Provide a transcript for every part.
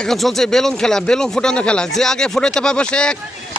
এখন চলছে বেলুন খেলা, বেলুন ফুটানো খেলা। যে আগে ফুটাইতে পারবো সে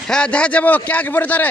হ্যাঁ দেখা যাবো কে আগে ফুটাতে পারে।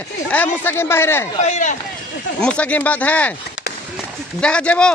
মুস্তাকিম বাহিরে, মুস্তাকিম বাদ। হ্যাঁ দেখা যাবো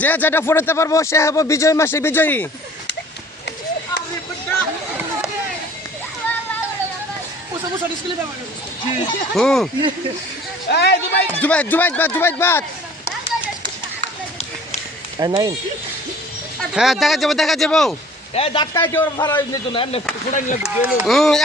যে যেটা ফুটাতে পারবো সে হবো বিজয়ী, মাসে বিজয়ী। জুবাইদ জুবাইদ বাদ, জুবাইদ বাদ। নাই হ্যাঁ দেখা যাবো, দেখা যাবো।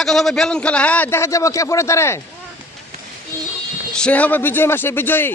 এখন হবে বেলুন খেলা। হ্যাঁ দেখা যাবো কে ফুটাতে পারে সে হবে বিজয়ী, মাসে বিজয়ী।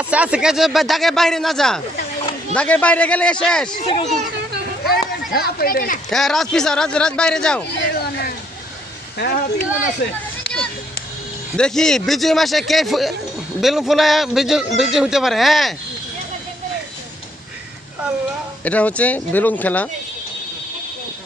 আচ্ছা আচ্ছা কে দাগের বাইরে না যা, দাগের বাইরে গেলে শেষ। হ্যাঁ রাজ পিছা, রাজ রাজ বাইরে যাও। দেখি বিজয় মাসে কে বেলুন ফুলায় বিজয় হতে পারে। হ্যাঁ এটা হচ্ছে বেলুন খেলা,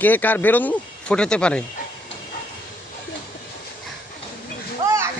কে কার বেলুন ফুটাতে পারে।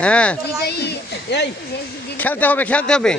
হ্যাঁ খেলতে হবে, খেলতে হবে।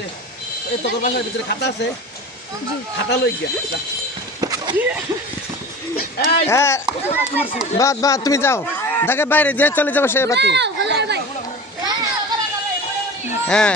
হ্যাঁ বাদ বাদ, তুমি যাও দেখে বাইরে যে চলে যাবো সে বাতি। হ্যাঁ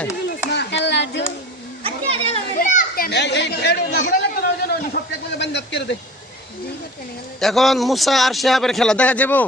এখন মুসা আর শেহাবের খেলা, দেখা যাবো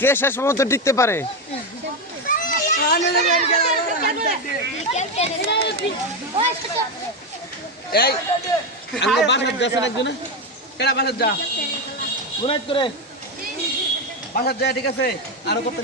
কে শেষ পর্যন্ত টিকতে পারে। ঠিক আছে আর করতে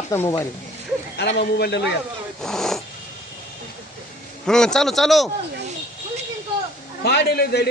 আপনার মোবাইল আর আমার মোবাইলটা লইয়া। চালো চালো।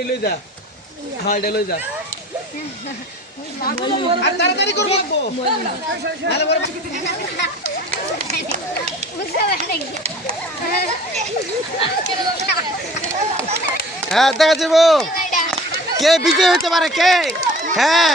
লই যা, হ্যাঁ লই যা। আর তাড়াতাড়ি করব লাগবো। হ্যাঁ দেখা যাবো কে বিজয় হতে পারে। কে হ্যাঁ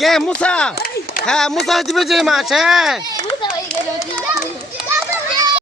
কে মুসা, হ্যাঁ মুসা হচ্ছে বিজয় মাস। হ্যাঁ